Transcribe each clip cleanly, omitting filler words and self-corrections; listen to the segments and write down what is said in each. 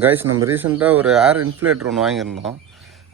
Guys, நம்ம ரீசெண்டாக ஒரு ஏர் இன்ஃப்ளேட்டர் ஒன்று வாங்கியிருந்தோம்.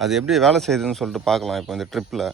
அது எப்படி வேலை செய்யுதுன்னு சொல்லிட்டு பார்க்கலாம் இப்போ இந்த ட்ரிப்பில்.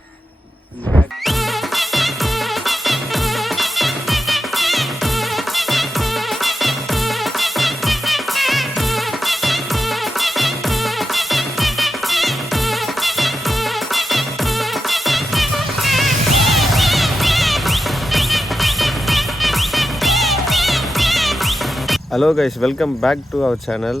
Hello guys, welcome back to our channel.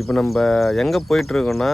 இப்போ நம்ம எங்கே போயிட்டுருக்கோன்னா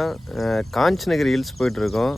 காஞ்சனகிரி ஹில்ஸ் போயிட்டுருக்கோம்.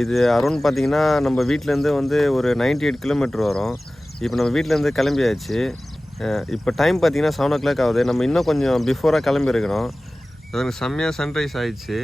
இது அரௌண்ட் பார்த்திங்கன்னா நம்ம வீட்டிலேருந்து வந்து ஒரு 98 கிலோமீட்டர் வரும். இப்போ நம்ம வீட்டிலேருந்து கிளம்பியாச்சு. இப்போ டைம் பார்த்திங்கன்னா 7 o'clock ஆகுது. நம்ம இன்னும் கொஞ்சம் பிஃபோராக கிளம்பியிருக்கிறோம். அதுக்கு செம்மையாக சன்ரைஸ் ஆகிடுச்சு.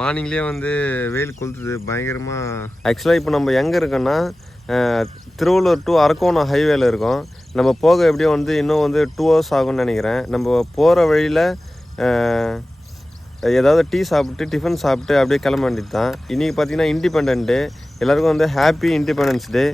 மார்னிங்லேயே வந்து வெயில் கொளுத்துது பயங்கரமாக. ஆக்சுவலாக இப்போ நம்ம எங்கே இருக்கோன்னா திருவள்ளூர் டு அரக்கோணம் ஹைவேல இருக்கோம். நம்ம போக எப்படியும் வந்து இன்னும் வந்து 2 hours ஆகும்னு நினைக்கிறேன். நம்ம போகிற வழியில் ஏதாவது டீ சாப்பிட்டு டிஃபன் சாப்பிட்டு அப்படியே கிளம்ப வேண்டியது தான். இன்றைக்கி பார்த்திங்கன்னா இண்டிபெண்டன்ட் டே. எல்லாேருக்கும் வந்து ஹாப்பி இண்டிபெண்டன்ஸ் டே.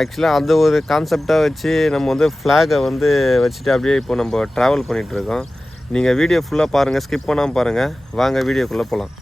ஆக்சுவலாக அந்த ஒரு கான்செப்டாக வச்சு நம்ம வந்து ஃப்ளாகை வந்து வச்சுட்டு அப்படியே இப்போ நம்ம ட்ராவல் பண்ணிகிட்ருக்கோம். நீங்கள் வீடியோ ஃபுல்லாக பாருங்கள், ஸ்கிப் பண்ணாமல் பாருங்கள். வாங்க வீடியோக்குள்ளே போகலாம்.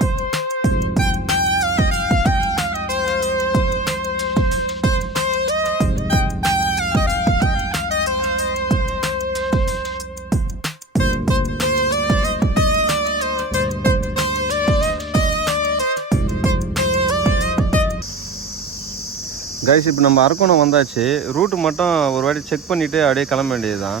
கைஸ், இப்போ நம்ம அரக்கோணம் வந்தாச்சு. ரூட்டு மட்டும் ஒரு வாட்டி செக் பண்ணிவிட்டு அப்படியே கிளம்ப வேண்டியது தான்.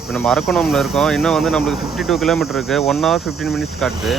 இப்போ நம்ம அரக்கோணமில் இருக்கோம். இன்னும் வந்து நம்மளுக்கு 52 கிலோமீட்டர் இருக்குது. 1 hour 15 minutes காட்டுது.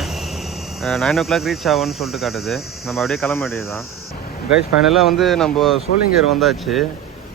9 o'clock ரீச் ஆகும்னு சொல்லிட்டு காட்டுது. நம்ம அப்படியே கிளம்ப வேண்டியது தான். கைஸ், ஃபைனலாக வந்து நம்ம சோளிங்கர் வந்தாச்சு.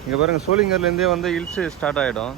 இங்கே பாருங்கள், சோளிங்கர்லேருந்தே வந்து ஹில்ஸு ஸ்டார்ட் ஆகிடும்.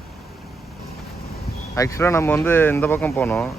ஆக்சுவலாக நம்ம வந்து இந்த பக்கம் போனோம்.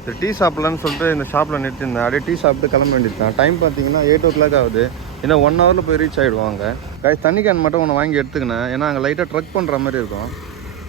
இந்த டீ சாப்பிட்லான்னு சொல்லிட்டு இந்த ஷாப்பில் நிறுத்திருந்தேன். அப்படியே டீ சாப்பிட்டு கிளம்ப வேண்டியது தான். டைம் பார்த்தீங்கன்னா 8 o'clock ஆகுது. இன்னும் 1 hourல போய் ரீச் ஆகிடுவாங்க. கைஸ், தண்ணி கேன் மட்டும் ஒன்று வாங்கி எடுத்துக்கினேன். ஏன்னா அங்கே லைட்டாக ட்ரக் பண்ணுற மாதிரி இருக்கும்.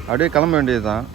அப்படியே கிளம்ப வேண்டியது தான்.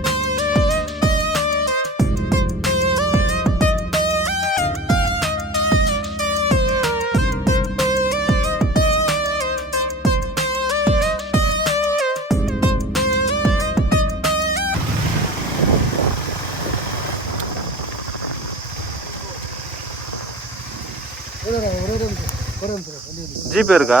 ஜிபே இருக்கா?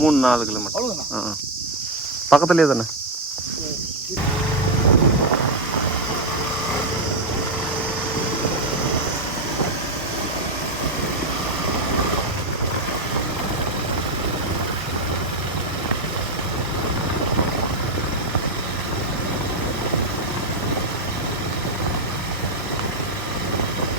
3-4 கிலோமீட்டர் பக்கத்துலேயே தானே.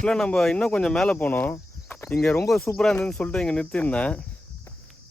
ஆக்சுவலாக நம்ம இன்னும் கொஞ்சம் மேலே போனோம். இங்கே ரொம்ப சூப்பராக இருந்ததுன்னு சொல்லிட்டு இங்கே நிறுத்தியிருந்தேன்.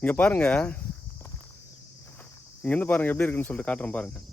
இங்கே பாருங்கள், இங்கேருந்து பாருங்கள் எப்படி இருக்குன்னு சொல்லிட்டு காட்டுறேன் பாருங்கள்.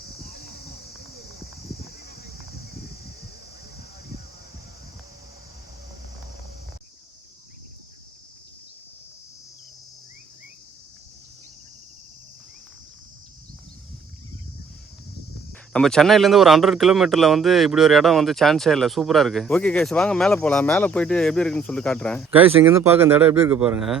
நம்ம சென்னையிலேருந்து ஒரு 100 கிலோமீட்டரில் வந்து இப்படி ஒரு இடம் வந்து சான்ஸே இல்லை, சூப்பராக இருக்குது. ஓகே கைஸ், வாங்க மேலே போகலாம். மேலே போயிட்டு எப்படி இருக்குன்னு சொல்லி காட்டுறேன். கைஸ், இங்கேருந்து பார்க்க இந்த இடம் எப்படி இருக்குது பாருங்கள்.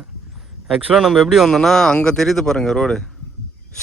ஆக்சுவலாக நம்ம எப்படி வந்தோம்னா அங்கே தெரியுது பாருங்கள் ரோடு,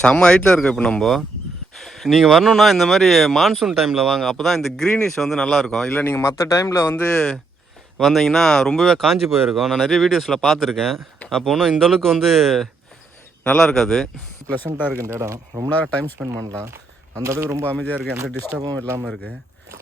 செம்ம ஹைட்டில் இருக்குது. இப்போ நம்ம நீங்கள் வரணுன்னா இந்த மாதிரி மான்சூன் டைமில் வாங்க, அப்போ தான் இந்த க்ரீனிஷ் வந்து நல்லாயிருக்கும். இல்லை நீங்கள் மற்ற டைமில் வந்து வந்தீங்கன்னா ரொம்பவே காஞ்சி போயிருக்கும். நான் நிறைய வீடியோஸில் பார்த்துருக்கேன். அப்போ ஒன்றும் இந்தளவுக்கு வந்து நல்லா இருக்காது. ப்ளசண்ட்டாக இருக்குது இந்த இடம், ரொம்ப நேரம் டைம் ஸ்பெண்ட் பண்ணலாம். அந்தளவுக்கு ரொம்ப அமைதியாக இருக்குது, எந்த டிஸ்டர்பும் இல்லாமல் இருக்குது.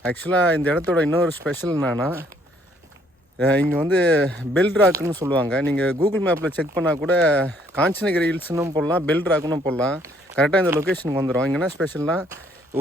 ஆக்சுவலாக இந்த இடத்தோட இன்னொரு ஸ்பெஷல் என்னென்னா, இங்கே வந்து பெல் ராக்குன்னு சொல்லுவாங்க. நீங்கள் கூகுள் மேப்பில் செக் பண்ணால் கூட காஞ்சனகிரி ஹில்ஸ்னும் போடலாம், பெல் ராக்குன்னு போடலாம். கரெக்டாக இந்த லொக்கேஷனுக்கு வந்துடும். இங்கே என்ன ஸ்பெஷல்னால்,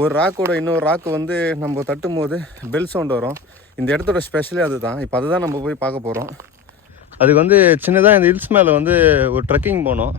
ஒரு ராக்கோட இன்னொரு ராக்கு வந்து நம்ம தட்டும் போது பெல் சவுண்ட் வரும். இந்த இடத்தோட ஸ்பெஷலே அதுதான். இப்போ அதுதான் நம்ம போய் பார்க்க போகிறோம். அதுக்கு வந்து சின்னதாக இந்த ஹில்ஸ் மேலே வந்து ஒரு ட்ரெக்கிங் போனோம்.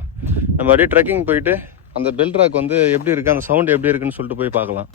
நம்ம அப்படியே ட்ரெக்கிங் போயிட்டு அந்த பெல் ராக் வந்து எப்படி இருக்குது, அந்த சவுண்ட் எப்படி இருக்குன்னு சொல்லிட்டு போய் பார்க்கலாம்.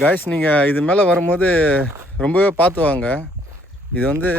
காய்ஸ், நீங்கள் இது மேலே வரும்போது ரொம்பவே பார்த்து வாங்க. இது வந்து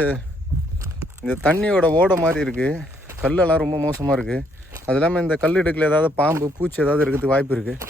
இந்த தண்ணியோட ஓட மாதிரி இருக்குது, கல்லெல்லாம் ரொம்ப மோசமாக இருக்குது. அது இல்லாமல் இந்த கல் இடுக்கில் ஏதாவது பாம்பு பூச்சி ஏதாவது இருக்கிறதுக்கு வாய்ப்பு இருக்குது.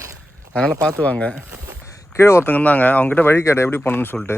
அதனால் பார்த்து வாங்க. கீழே ஒருத்தங்க இருந்தாங்க, அவங்ககிட்ட வழி கேட்ட எப்படி போகணுன்னு சொல்லிட்டு,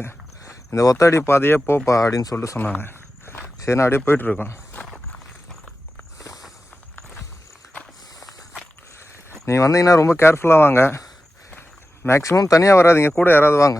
இந்த ஒத்தடி பாதையே போப்பா அப்படின்னு சொல்லிட்டு சொன்னாங்க. சரி, நான் அப்படியே போயிட்டுருக்கோம். நீங்கள் வந்தீங்கன்னா ரொம்ப கேர்ஃபுல்லாக வாங்க. மேக்ஸிமம் தனியாக வராதிங்க, கூட யாராவது வாங்க.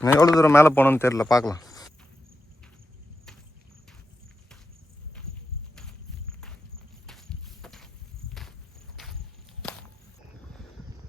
இன்னும் எவ்வளோ தூரம் மேலே போகணுன்னு தெரியல, பார்க்கலாம்.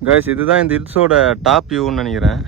கைஸ், இதுதான் இந்த ஹில்ஸோட டாப் வியூன்னு நினைக்கிறேன்.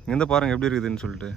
இங்கேருந்து பாருங்கள் எப்படி இருக்குதுன்னு சொல்லிட்டு.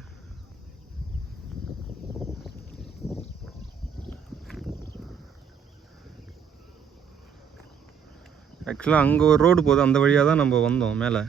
ஆக்சுவலாக அங்கே ஒரு ரோடு போகுது, அந்த வழியாக தான் நம்ம வந்தோம் மேலே.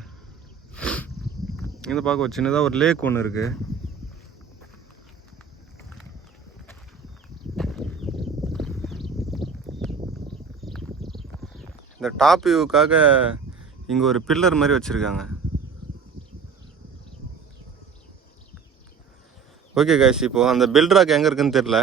இங்கே பார்க்க ஒரு சின்னதாக ஒரு லேக் ஒன்று இருக்குது. இந்த டாப் வியூவுக்காக இங்கே ஒரு பில்லர் மாதிரி வச்சுருக்காங்க. ஓகே கைஸ், இப்போது அந்த பெல் ராக் எங்கே இருக்குதுன்னு தெரில.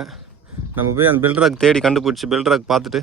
நம்ம போய் அந்த பெல் ராக் தேடி கண்டுபிடிச்சி பெல் ராக் பார்த்துட்டு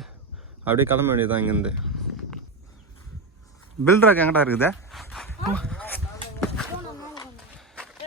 அப்படியே கிளம்ப வேண்டியதுதான் இங்கேருந்து. பெல் ராக் எங்கடா இருக்குதா?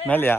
மேலையா?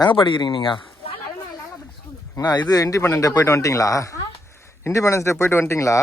எங்கே படிக்கிறீங்க நீங்கள்? என்ன இது இண்டிபெண்டன்ஸ் டே போயிட்டு வந்துட்டிங்களா? இண்டிபெண்டன்ஸ் டே போயிட்டு வந்துட்டிங்களா?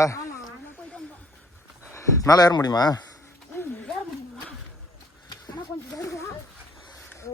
மேலே ஏற முடியுமா?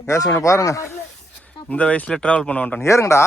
கேஸ் ஒன்று பாருங்க, இந்த வயசுல ட்ராவல் பண்ண வந்துட்டோம். ஏறுங்கடா.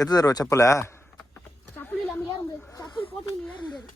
எது தருவ செப்பல?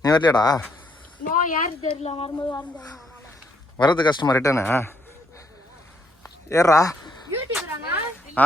நீ வரலையாடா? வர்றது கஷ்டமா ரிட்டர்னு? ஏறா.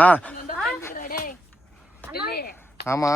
ஆ ஆமா,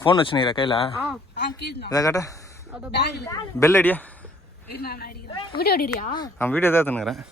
ஃபோன் வச்சுனீங்களா கையில்? இதை காட்ட பெல் அடியா? வீடியோ தான் எடுத்துனுக்குறேன்.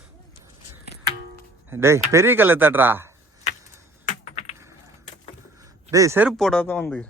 டேய், பெரிய கல் எடுத்தாட்ரா. டேய், செருப்பு போடாதான் வந்து.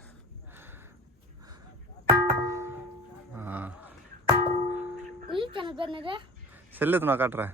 செல்லு நான் காட்டுறேன்.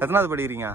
எத்தனாவது படிக்கிறீங்க?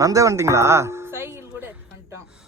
நந்தே வந்துட்டீங்களா?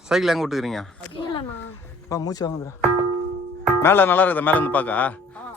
சைக்கிள் எங்க விட்டுக்கிறீங்க? மூச்சு வாங்குதுடா. மேல நல்லா இருக்குதா? மேல இருந்து பாக்க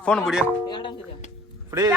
போன் பிடியா? இப்படியே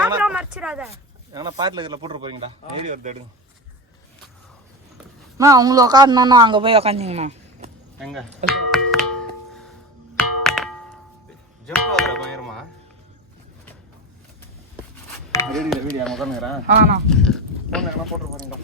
எங்கன்னா பாட்டில் இதில் போட்டு போறீங்கடா. ஏறி வருது எடுங்க. உங்களை உட்காந்துனா அங்கே போய் உட்காந்துங்கண்ணா. எங்க ஜம்ப் ஆகுற பயங்கரமா? வீடியோ உட்காந்துக்கிறேன். ஆண்ணா ஃபோன் எங்கன்னா போட்டு போறீங்களா?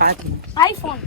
பார்த்துங்க. ஐஃபோன்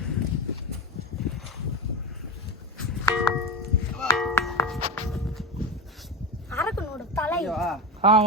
அரக்கனோட தலை.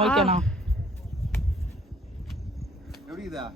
ஓகேண்ணா. எப்படி இதா?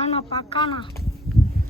ஆனா பக்கானா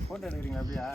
போட்டோ எடுக்கிறீங்க அப்படியா?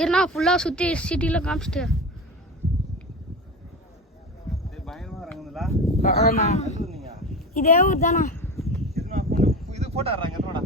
இருனா ஃபுல்லா சுத்தி சிட்டில காமிச்சிட்டு. பயங்கரமா இறங்குதுல. ஆண்ணா இதே ஊர் தானா? என்ன ஃபோட்டோ ஆடுறாங்க என்னடா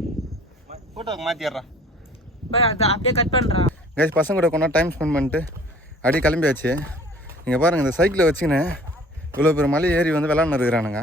ஃபோட்டோக்கு மாற்றிடுறான் போய் அதை அப்படியே கட் பண்ணுறான். கைஸ் பசங்க கூட கொண்டா டைம் ஸ்பெண்ட் பண்ணிட்டு அப்படியே கிளம்பியாச்சு. இங்கே பாருங்கள் இந்த சைக்கிளை வச்சுக்கின்னு இவ்வளோ பேர் மலை ஏறி வந்து விளாட்னு இருக்கிறானுங்க.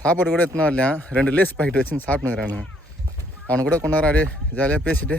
சாப்பாடு கூட எத்தனை இல்லையா 2 லேஸ் பாக்கெட் வச்சுன்னு சாப்பிட்டுக்கிறானுங்க. அவனுக்கு கூட கொண்டாட அப்படியே ஜாலியாக பேசிட்டு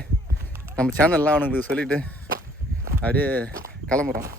நம்ம சேனல்லாம் அவனுக்கு சொல்லிவிட்டு அப்படியே கிளம்புறோம்.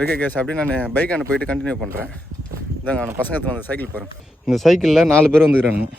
ஓகே கேஸ் அப்படியே நான் பைக்கான போயிட்டு கண்டினியூ பண்ணுறேன். இதாங்க அவன் பசங்க எடுத்துன்னு வந்த சைக்கிள் போகிறேன். இந்த சைக்கிளில் 4 பேர் வந்துக்கிறானுங்க.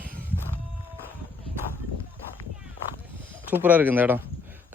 சூப்பராக இருக்குது இந்த இடம்.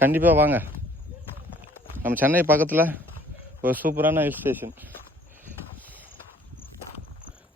கண்டிப்பாக வாங்க. நம்ம சென்னை பக்கத்தில் ஒரு சூப்பரான ஹில் ஸ்டேஷன்.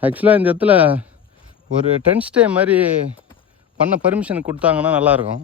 ஆக்சுவலாக இந்த இடத்துல ஒரு டென்ட் ஸ்டே மாதிரி பண்ண பர்மிஷன் கொடுத்தாங்கன்னா நல்லாயிருக்கும்.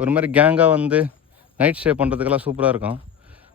ஒரு மாதிரி கேங்காக வந்து நைட் ஸ்டே பண்ணுறதுக்கெல்லாம் சூப்பராக இருக்கும்.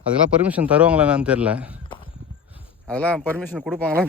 அதுக்கெல்லாம் பர்மிஷன் தருவாங்களா என்னன்னு தெரில. அதெல்லாம் பர்மிஷன் கொடுப்பாங்களா?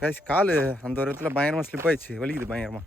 கைஸ் கால் அந்த ஒரு இடத்துல பயங்கரமாக ஸ்லிப் ஆயிடுச்சு, வலிக்குது பயங்கரமாக.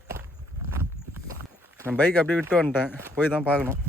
நான் பைக் அப்படியே விட்டு வந்துட்டேன். போய் தான் பார்க்கணும்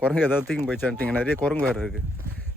குரங்கு ஏதாவது தூக்கி போயிடுச்சான்ட்டு. இங்கே நிறைய குரங்கு வேறு இருக்குது.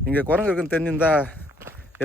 இங்கே குரங்கு இருக்குன்னு தெரிஞ்சிருந்தா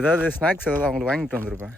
ஏதாவது ஸ்நாக்ஸ் ஏதாவது அவங்களுக்கு வாங்கிட்டு வந்திருப்பேன்.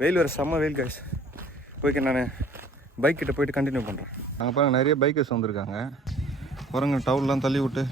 வெயில் வேறு செம்ம வெயில் கைஸ். ஓகே நான் பைக் கிட்ட போயிட்டு கண்டினியூ பண்ணுறேன். அங்கே பாருங்கள் நிறைய பைக்கர்ஸ் வந்திருக்காங்க. குரங்கு டவுன்லாம் தள்ளி விட்டு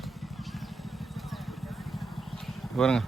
பாருங்க.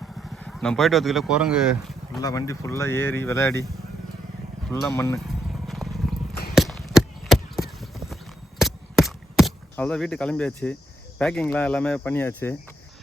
நம்ம போயிட்டு வரதுக்குள்ள குரங்கு ஃபுல்லாக வண்டி ஃபுல்லாக ஏறி விளையாடி ஃபுல்லாக மண். அவ்வளோதான் வீட்டுக்கு கிளம்பியாச்சு. பேக்கிங்லாம் எல்லாமே பண்ணியாச்சு.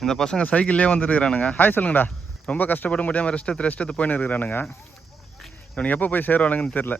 இந்த பசங்க சைக்கிள்லேயே வந்துருக்கிறானுங்க. ஹாய் சொல்லுங்கடா. ரொம்ப கஷ்டப்பட முடியாமல் ரெஸ்ட் எடுத்து போயின்னு இருக்கிறானுங்க. இவனுக்கு எப்போ போய் சேருவானுங்கன்னு தெரில.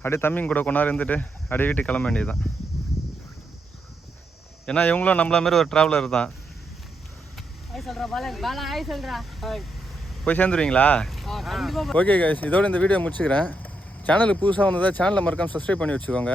அப்படியே தம்பிங்க கூட கொண்டாரு இருந்துட்டு அப்படியே வீட்டுக்கு கிளம்ப வேண்டியதுதான். ஏன்னா இவங்களும் நம்மள மாதிரி ஒரு ட்ராவலர் தான். போய் சேர்ந்துருவீங்களா? ஓகே கைஸ் இதோட இந்த வீடியோ முடிச்சுக்கிறேன். சேனலுக்கு புதுசாக வந்ததா சேனலை மறக்காமல் சப்ஸ்கிரைப் பண்ணி வச்சுக்கோங்க.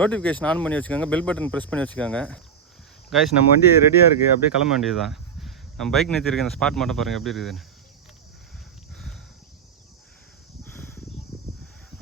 நோட்டிஃபிகேஷன் ஆன் பண்ணி வச்சுக்கோங்க. பெல் பட்டன் ப்ரெஸ் பண்ணி வச்சுக்கோங்க. கைஸ் நம்ம வண்டி ரெடியாக இருக்குது. அப்படியே கிளம்ப வேண்டியது தான். நம்ம பைக் நிறுத்திருக்கேன். இந்த ஸ்பாட் மட்டும் பாருங்கள் எப்படி இருக்குதுன்னு.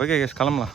ஓகே கைஸ் கிளம்பலாம்.